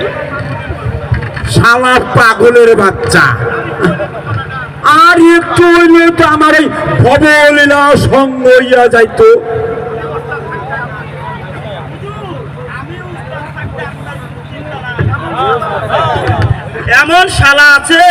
শালা পাগলের বাচ্চা, আর একটু হইলে তো আমার এই ভবলীলা সঙ্গ হইয়া যাইতো। এমন শালা আছে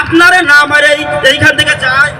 আপনারে না মারে এইখান থেকে যায়।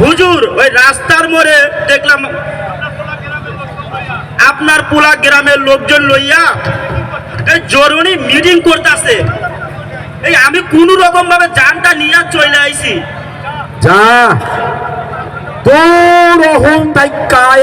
হুজুর, ওই রাস্তার মোড়ে দেখলাম আপনার পোলা গ্রামের লোকজন লইয়া এই জরুরি মিটিং করতেছে। এই আমি কোন রকম ভাবে জানটা নিয়ে চলে আইছি। যা, তোর অহংকার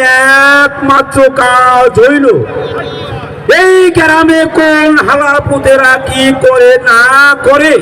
একমাত্র কাজ হইল এই গ্রামে কোন হালাপুতেরা কি করে না করে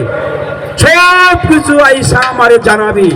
সব কিছু আইসা আমারে জানাবি।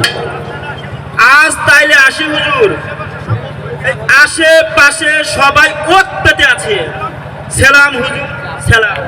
আজ তাইলে আসি হুজুর, আশেপাশে সবাই ওত পেতে আছে। সালাম হুজুর, সালাম।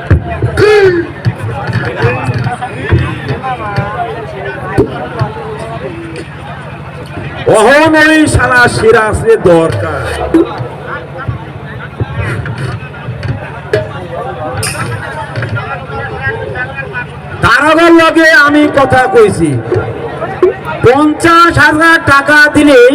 অহন ওই সারা সিরাজে দরকার। দারোগার লগে আমি কথা কইছি, 50,000 টাকা দিলেই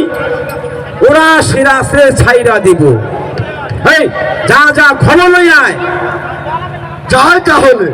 ওরা সিরাজে ছাইরা দিব। এই যা যা, খবর লই আয়। যাই তাহলে।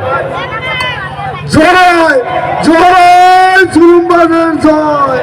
জয় জয় জুলুমবাজের জয়,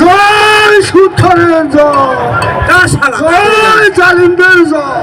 জয় সুৎখরের জয়, যা শালা, জয় জালিমদের জয়।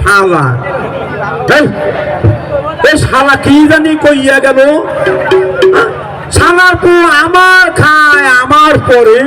শালা, এই শালা কি জানি কইয়া গেল। শালার পর আমার খায় আমার পরে,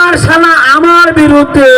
আর শালা আমার বিরুদ্ধে।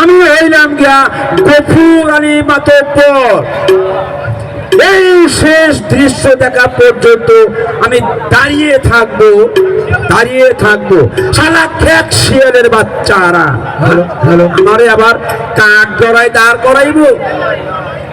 আমি হইলাম গিয়া গফুর আলী মাতব্বর। এই শেষ দৃশ্য দেখা পর্যন্ত আমি দাঁড়িয়ে থাকবো। শালা খেত শিয়ালের বাচ্চারা আমারে আবার কাঠ গড়াই দাঁড় করাইব।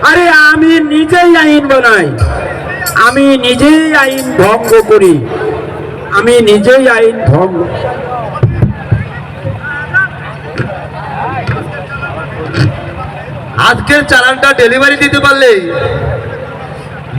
আরে আমি নিজেই আইন বানাই, আমি নিজেই আইন ভঙ্গ করি, আমি নিজেই আইন ভঙ্গ। আজকের চালানটা ডেলিভারি দিতে পারলে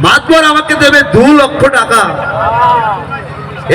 মাতবর আমাকে দেবে 2 লক্ষ টাকা।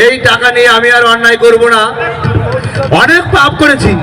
এই টাকা নিয়ে আমি আর অন্যায় করব না, অনেক পাপ করেছি।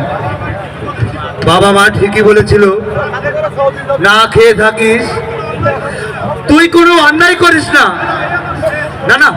বাবা মা ঠিকই বলেছিল, না খেয়ে থাকিস, তুই কোনো অন্যায় করিস না, না না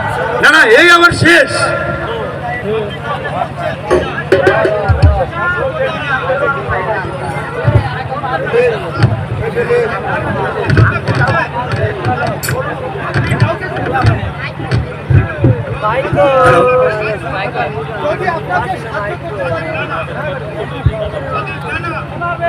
না না, এই আমার শেষ।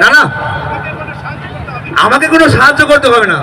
না না, আমাকে কোনো সাহায্য করতে হবে না,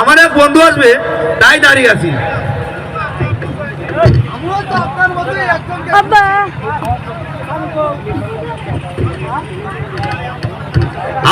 আমার এক বন্ধু আসবে তাই দাঁড়িয়ে আছি।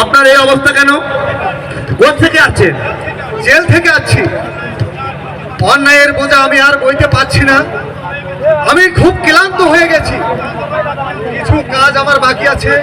আপনার এই অবস্থা কেন? কোথা থেকে আসছেন? জেল থেকে আসছি। অন্যায়ের বোঝা আমি আর বইতে পারছি না। আমি খুব ক্লান্ত হয়ে গেছি, কিছু কাজ আমার বাকি আছে,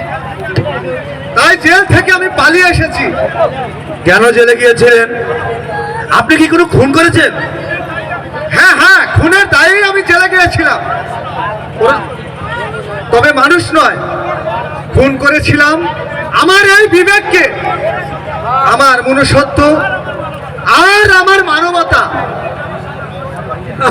তাই জেল থেকে আমি পালিয়ে এসেছি। কেন জেলে গিয়েছিলেন? আপনি কি কোনো খুন করেছেন? হ্যাঁ হ্যাঁ, খুনের দায়ে আমি জেলে গিয়েছিলাম। তবে মানুষ নয়, খুন করেছিলাম আমার এই বিবেককে, আমার মনুষ্যত্ব আর আমার মানবতা।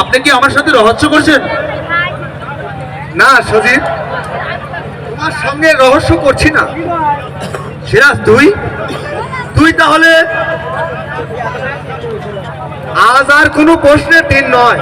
আপনি কি আমার সাথে রহস্য করছেন? না সজীব, তোমার সঙ্গে রহস্য করছি না। সিরাজ, তুই তুই তাহলে? আজ আর কোনো প্রশ্নের দিন নয়,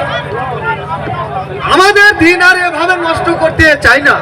আমাদের দিন আর এভাবে নষ্ট করতে চাই না।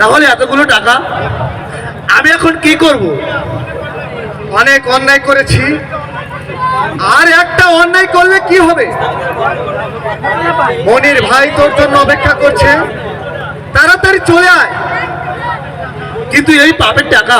তাহলে এতগুলো টাকা আমি এখন কি করব? অনেক অন্যায় করেছি, আর একটা অন্যায় করলে কি হবে? মনির ভাই তোর জন্য অপেক্ষা করছে, তাড়াতাড়ি চলে আয়। কিন্তু এই পাপের টাকা,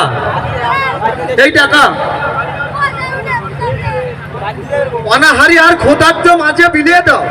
এই টাকা অনাহারি আর ক্ষুধার্ত মাঝে বিলিয়ে দাও,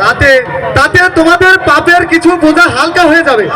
তাতে তাতে তোমাদের পাপের কিছু বোঝা হালকা হয়ে যাবে।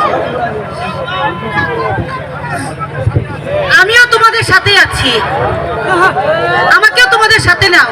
আমিও তোমাদের সাথে আছি, আমাকেও তোমাদের সাথে নাও।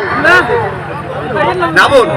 না বোন,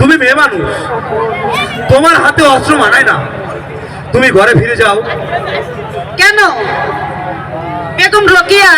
তুমি মেয়ে মানুষ, তোমার হাতে অস্ত্র মানায় না, তুমি ঘরে ফিরে যাও। কেন? বেগম রোকেয়া,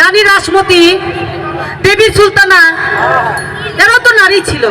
রানী রাসমতি, দেবী সুলতানা এরাও তো নারী ছিল।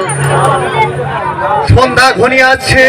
সন্ধ্যা ঘনিয়ে আসছে,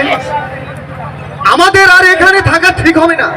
আমাদের আর এখানে থাকা ঠিক হবে না,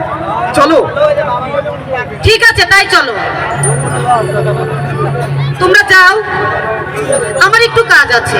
চলো। ঠিক আছে, তাই চলো। তোমরা যাও, আমার একটু কাজ আছে।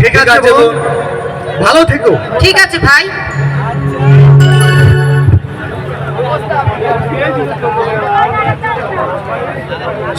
ঠিক আছে বোন, ভালো থেকো। ঠিক আছে ভাই।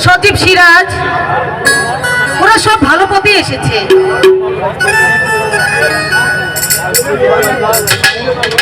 সজীব, সিরাজ ওরা সব ভালো পথে এসেছে।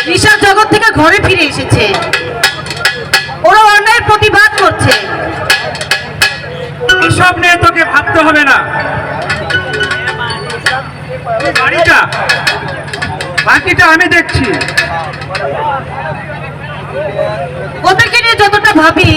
নেশার জগৎ থেকে ঘরে ফিরে এসেছে, ওরা অন্যায়ের প্রতিবাদ করছে। এসব নিয়ে তোকে ভাবতে হবে না, বাড়িটা বাকিটা আমি দেখছি। ওদেরকে নিয়ে যতটা ভাবি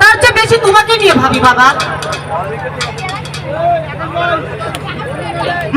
তার চেয়ে বেশি তোমাকে নিয়ে ভাবি বাবা।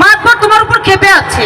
মাতবর তোমার উপর ক্ষেপে আছে,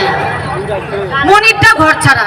মনিরটা ঘর ছাড়া।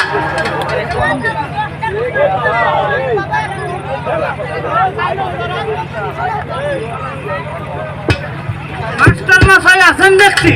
মাস্টার মশাই আছেন দেখছি,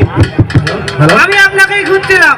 আমি আপনাকেই খুঁজছিলাম।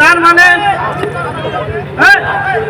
তার মানে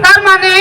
তার মানে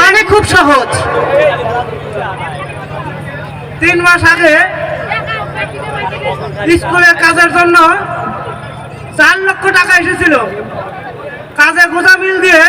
মানে খুব সহজ। 3 মাস আগে স্কুলের কাজের জন্য 4 লক্ষ টাকা এসেছিল, কাজে গোজা মিল দিয়ে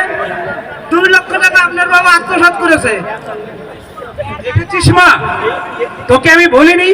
2 লক্ষ টাকা আপনার বাবা আত্মসাৎ করেছে। দেখেছিস মা, তোকে আমি বলিনি?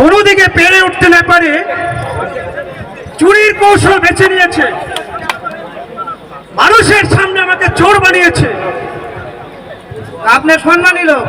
কোনো দিকে পেরে উঠতে না পারে চুরির কৌশল বেছে নিয়েছে, মানুষের সামনে আমাকে চোর বানিয়েছে। আপনার সম্মানী লোক,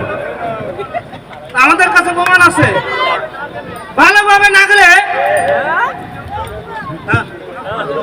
আমাদের কাছে প্রমাণ আছে। ভালোভাবে না গেলে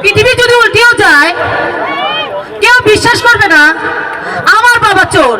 পৃথিবী যদি উল্টেও যায় কেউ বিশ্বাস করবে না আমার বাবা চোর।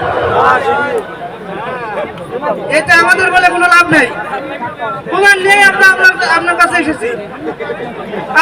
এতে আমাদের বলে কোনো লাভ নেই। প্রমাণ নিয়ে আমরা আপনার কাছে এসেছি,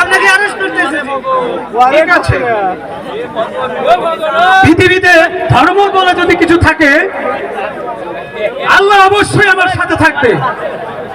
আপনাকে অ্যারেস্ট করতে এসেছি। ঠিক আছে, পৃথিবীতে ধর্ম বলে যদি কিছু থাকে, আল্লাহ অবশ্যই আমার সাথে থাকবে।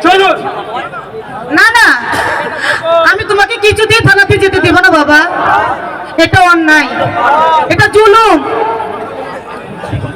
চলুন। না না, আমি তোমাকে কিছু দিয়ে থানাতে যেতে দেবো না বাবা, এটা অন্যায়, এটা জুলুম।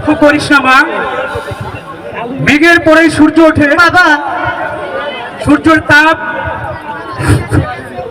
খুব করিস না মা, মেঘের পরেই সূর্য ওঠে বাবা সূর্যের তাপ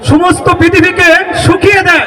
সমস্ত পৃথিবীকে শুকিয়ে দেয়।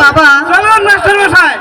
বাবা চলুন মাস্টার মশাই।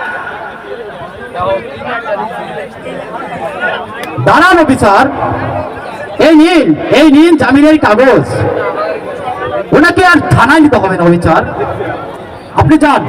দাঁড়ান অফিসার, এই নিন জামিনের কাগজ। ওনাকে আর থানায় নিতে হবে না অফিসার, আপনি যান।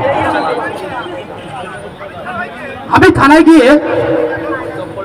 আমি থানায় গিয়ে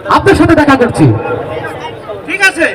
আপনার সাথে দেখা করছি। ঠিক আছে,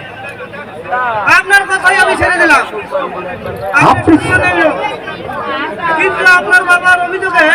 আপনার কথাই আমি ছেড়ে দিলাম। আপনি- কিন্তু আপনার বাবার অভিযোগে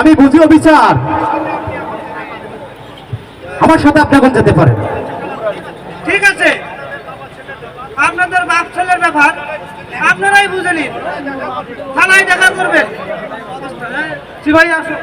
আমি বুঝি অফিসার, আমার সাথে আপনি এখন যেতে পারেন। ঠিক আছে, আপনাদের বাপ ছেলের ব্যাপার আপনারাই বুঝে নিন, থানায় দেখা করবেন। ভাই আসো।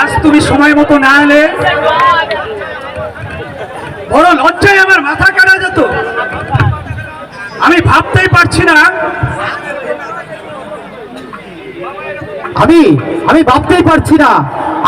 আজ তুমি সময় মতো না এলে বড় লজ্জায় আমার মাথা কাটা যেত। আমি ভাবতেই পারছি না, আমি ভাবতেই পারছি না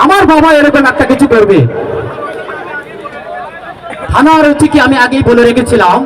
আমার বাবা এরকম একটা কিছু করবে। থানার হচ্ছে কি আমি আগেই বলে রেখেছিলাম,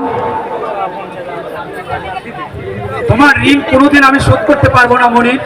তোমার ঋণ কোনোদিন আমি শোধ করতে পারবো না মনির।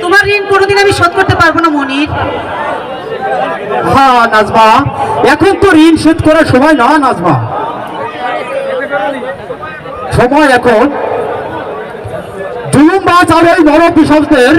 তোমার ঋণ কোনোদিন আমি শোধ করতে পারবো না মনির। হ্যাঁ নাজমা, এখন তো ঋণ শোধ করার সময় না নাজমা, সময় এখন জুলুমবাজ আর ওই বড় কৃষকদের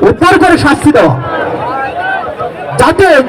উদ্ধার করে শাস্তি দেওয়া,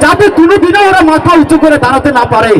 যাতে কোনোদিনও ওরা মাথা উঁচু করে দাঁড়াতে না পারে।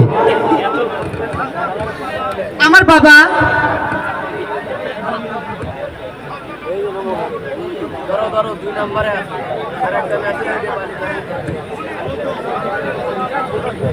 আমার বাবা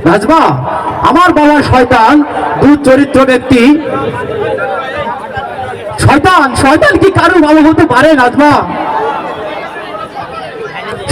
নাজমা, আমার বাবা শয়তান, দুচরিত্র ব্যক্তি। শয়তান কি কারো ভালো হতে পারে নাজমা?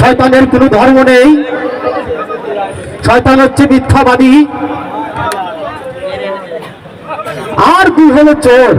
শয়তানের কোনো ধর্ম নেই, শয়তান হচ্ছে মিথ্যাবাদী, আর দুই হলো চোর,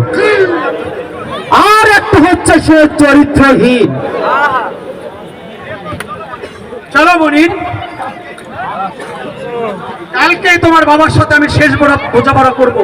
আর একটা হচ্ছে সে চরিত্রহীন। চলো মনির, কালকেই তোমার বাবার সাথে আমি শেষ বোঝাপড়া করবো,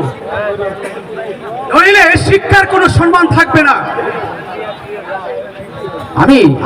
নইলে শিক্ষার কোনো সম্মান থাকবে না।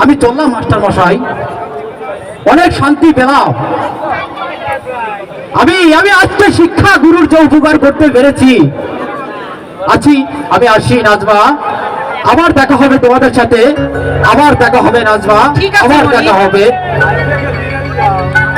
আমি চললাম মাস্টার মশাই, অনেক শান্তি পেলাম। আমি আজকে শিক্ষা গুরুর যে উপকার করতে পেরেছি, আমি আসি নাজমা, আবার দেখা হবে তোমাদের সাথে, আবার দেখা হবে নাজমা, ঠিক আছে, আবার মনির। দেখা হবে।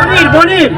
মনির মনির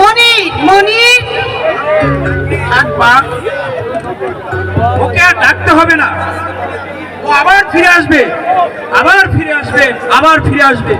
মনির মনির থাক মা, ওকে আর ডাকতে হবে না, ও আবার ফিরে আসবে, আবার ফিরে আসবে, আবার ফিরে আসবে।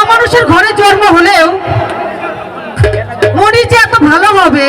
অমানুষের ঘরে জন্ম হলেও মনির যে এত ভালো হবে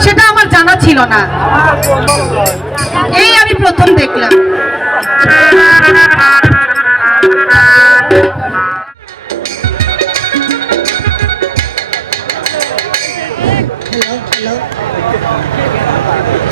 সেটা আমার জানা ছিল না, এই আমি প্রথম দেখলাম।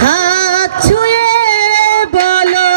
হাত ছুঁয়ে বলো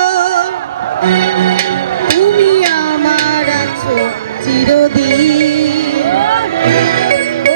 তুমি আমার আছো চিরদিন,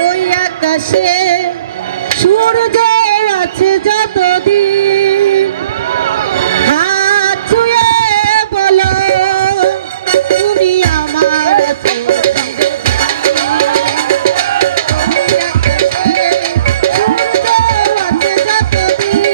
ওই আকাশে সূর্য আছে যতদিন। হাত ছুঁয়ে বলো তুমি আমার আছো চিরদিন, ওই আকাশে সূর্য আছে যতদিন।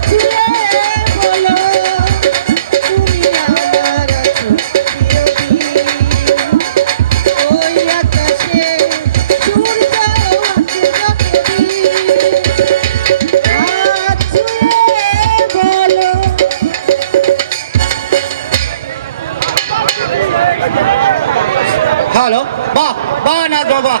হ্যালো, বাহ বাহ নাজমা বাহ,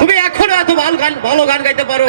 তুমি এখনো এত ভালো গান গাইতে পারো।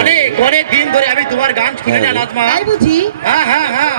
অনেক অনেক দিন ধরে আমি তোমার গান শুনি না নাজমা। তাই বুঝি? হ্যাঁ হ্যাঁ হ্যাঁ,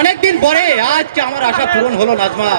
অনেকদিন পরে আজকে আমার আশা পূরণ হলো নাজমা।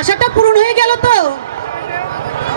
আশাটা পূরণ হয়ে গেল তো?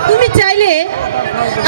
তুমি চাইলে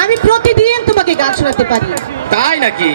আমি প্রতিদিন তোমাকে গান শোনাতে পারি। তাই নাকি?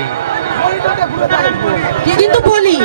কিন্তু বলি,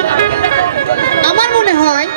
আমার মনে হয়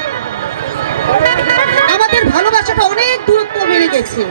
আমাদের ভালোবাসাটা অনেক দূরত্ব বেড়ে গেছে।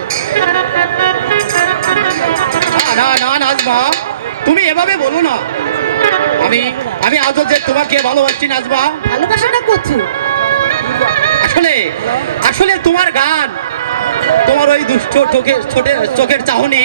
না না না নাজমা, তুমি এভাবে বলো না। আমি আমি আজও যে তোমাকে ভালোবাসছি নাজমা। ভালোবাসাটা করছো? আসলে আসলে তোমার গান, তোমার ওই দুষ্ট চোখের চাহনি,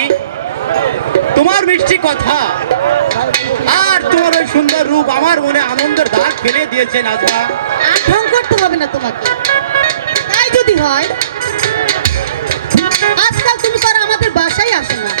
তোমার মিষ্টি কথা আর তোমার ওই সুন্দর রূপ আমার মনে আনন্দের দাগ ফেলে দিয়েছে নাজমা। আর ঢং করতে হবে না তোমাকে। তাই যদি হয়, আজকাল তুমি তো আর আমাদের বাসায় আসো না,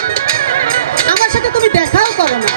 আমার সাথে তুমি দেখাও করো না।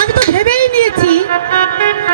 আমি তো ভেবেই নিয়েছি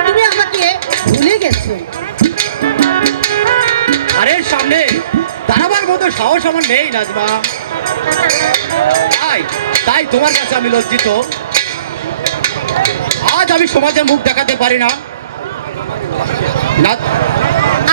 তুমি আমাকে ভুলে গেছো। আরে সামনে দাঁড়াবার মতো সাহস আমার নেই নাজমা। তাই তাই তোমার কাছে আমি লজ্জিত। আজ আমি সমাজে মুখ দেখাতে পারি না।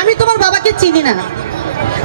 আমি তোমার বাবাকে চিনি না,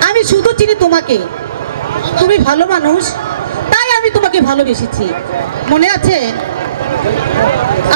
আমি শুধু চিনি তোমাকে। তুমি ভালো মানুষ, তাই আমি তোমাকে ভালোবেসেছি। মনে আছে,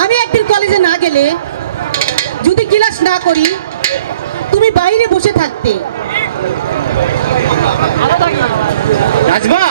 আমি একদিন কলেজে না গেলে, যদি ক্লাস না করি, তুমি বাইরে বসে থাকতে। নাজমা,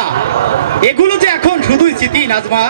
এগুলো যে এখন শুধুই স্মৃতি নাজমা।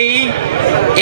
এই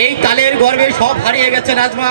এই কালের গর্বে সব হারিয়ে গেছে নাজমা।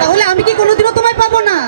তাহলে আমি কি কোনোদিনও তোমায় পাবো না?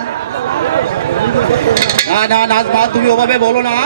না না নাজমা, তুমি ওভাবে বলো না।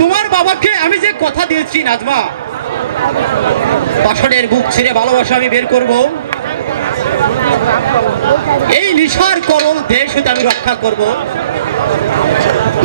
তোমার বাবাকে আমি যে কথা দিয়েছি নাজমা, পাষাণের বুক ছিঁড়ে ভালোবাসা আমি বের করব। এই নিশার করল দেশ হতে আমি রক্ষা করব।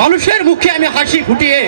মানুষের মুখে আমি হাসি ফুটিয়ে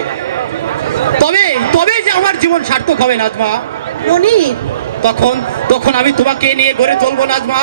তবে তবে যে আমার জীবন সার্থক হবে নাজমা। মনির, তখন তখন আমি তোমাকে নিয়ে গড়ে চলবো নাজমা,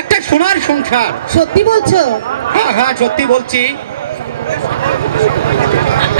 একটা সোনার সংসার। সত্যি বলছো? হ্যাঁ হ্যাঁ, সত্যি বলছি।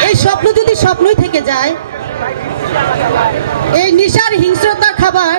এই স্বপ্ন যদি স্বপ্নই থেকে যায়, এই নিশার হিংস্রতার খাবার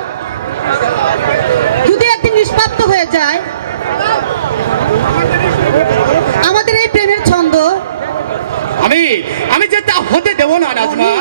যদি একদিন নিষ্পাপ্ত হয়ে যায়, আমাদের এই প্রেমের ছন্দ আমি আমি যে তা হতে দেব না নাজমা।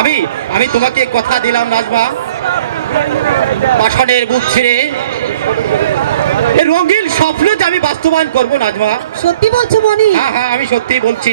আমি আমি তোমাকে কথা দিলাম নাজমা, পাষাণের বুক ছিঁড়ে এই রঙিন স্বপ্ন যে আমি বাস্তবায়ন করবো নাজমা। সত্যি বলছো মনি? হ্যাঁ হ্যাঁ, আমি সত্যি বলছি।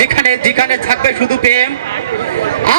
যেখানে যেখানে থাকবে শুধু প্রেম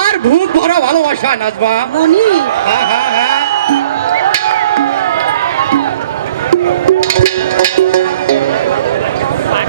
আর ভূত ভরা ভালোবাসা নাজমা। মনি, হ্যাঁ হ্যাঁ হ্যাঁ।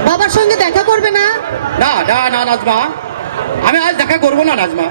বাবার সঙ্গে দেখা করবে না? না না না নাজমা, আমি আজ দেখা করবো না নাজমা।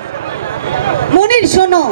মনির শোনো,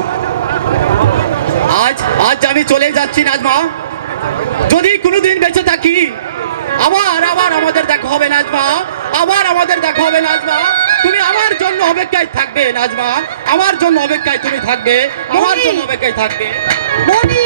আজ আজ আমি চলে যাচ্ছি নাজমা। যদি কোনোদিন বেঁচে থাকি, আবার আবার আমাদের দেখা হবে নাজমা, আবার আমাদের দেখা হবে নাজমা। তুমি আমার জন্য অপেক্ষায় থাকবে নাজমা, আমার জন্য অপেক্ষায় তুমি থাকবে, আমার জন্য অপেক্ষায় থাকবে। মনি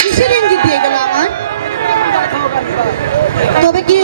কিসের ইঙ্গিত দিয়ে গেল আমার? তবে কি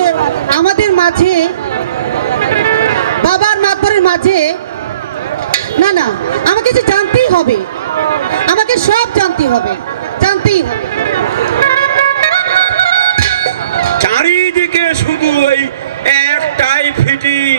আমাদের মাঝে, বাবার মাতবরের মাঝে? না না, আমাকে যে জানতেই হবে, আমাকে সব জানতে হবে, জানতেই হবে। চারিদিকে শুধু ওই একটাই ফিটিং,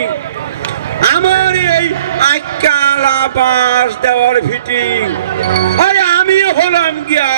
আমার এই আইকালা বাস দেওয়ার ফিটিং। আরে আমি হলাম গিয়া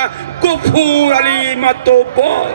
গফুর আলী মাতব্বর।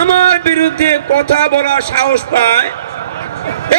আমার বিরুদ্ধে কথা বলার সাহস পায়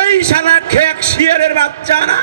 এই শালা খেক শিয়ালের বাচ্চারা।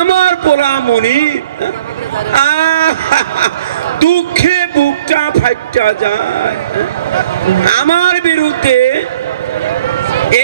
আমার পোলা মনির দুঃখে বুকটা ফাইটা যায়। আমার বিরুদ্ধে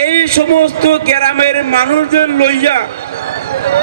এই সমস্ত গ্রামের মানুষদের লইয়া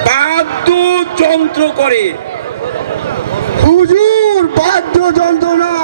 বাদ্যযন্ত্র করে। হুজুর, বাদ্যযন্ত্র না,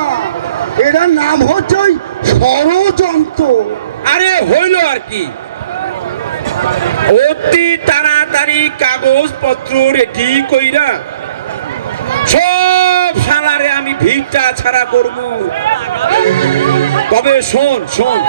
এটার নাম হচ্ছে ওই ষড়যন্ত্র। আরে হইল আর কি, অতি তাড়াতাড়ি তাড়াতাড়ি কাগজপত্র রেডি কইরা সব শালারে আমি ভিড়টা ছাড়া করবো। তবে শোন শোন,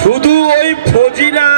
শুধু ওই ফজিলা,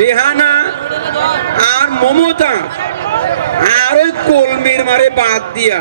রেহানা আর মমতা আর ওই কলমের মারে বাদ দিয়া,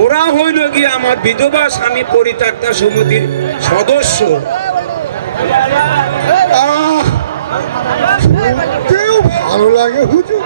ওরা হইল কি আমার বিধবা স্বামী পরিত্যক্তা সমিতির সদস্য। আহ, শুনতেও ভালো লাগে হুজুর।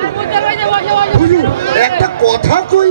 হুজুর একটা কথা কই,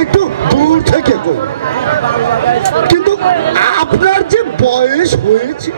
একটু দূর থেকে কই, কিন্তু আপনার যে বয়স হয়েছে,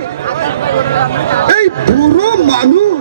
এই বুড়ো মানুষ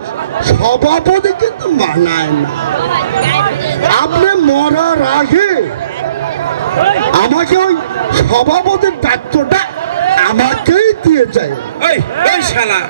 সভাপতি কিন্তু মানায় না। আপনি মরার আগে আমাকে ওই সভাপতির দায়িত্বটা আমাকেই দিয়ে যায়। এই এই শালা,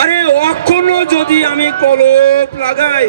আরে এখনো যদি আমি কলপ লাগাই,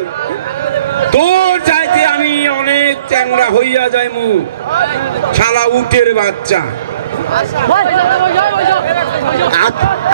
তোর চাইতে আমি অনেক চ্যাংড়া হইয়া যাইমু। শালা উটের বাচ্চা।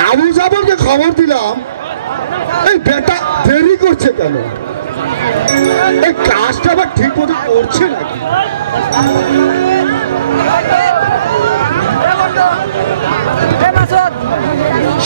আবু জাবরকে খবর দিলাম, এই বেটা দেরি করছে কেন? এই কাজটা আবার ঠিক মতো করছে নাকি?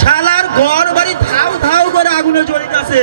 শালার ঘর বাড়ি ধাউ ধাউ করে আগুনে জ্বলিতেছে।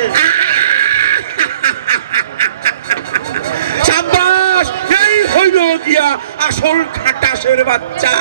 সাব্বাস, এই হইল গিয়া আসল খাটাসের বাচ্চা।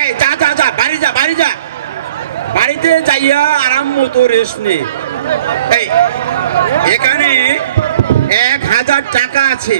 এই যা যা যা, বাড়ি যা, বাড়ি যা। বাড়িতে যাইয়া আরাম মতো রেস্ট নে। এই এখানে 1000 টাকা আছে,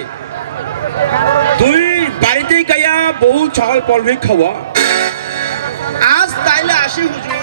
তুই বাড়িতে গাইয়া বউ চাল পলবে খাওয়া। আজ তাইলে আসি হুজুর।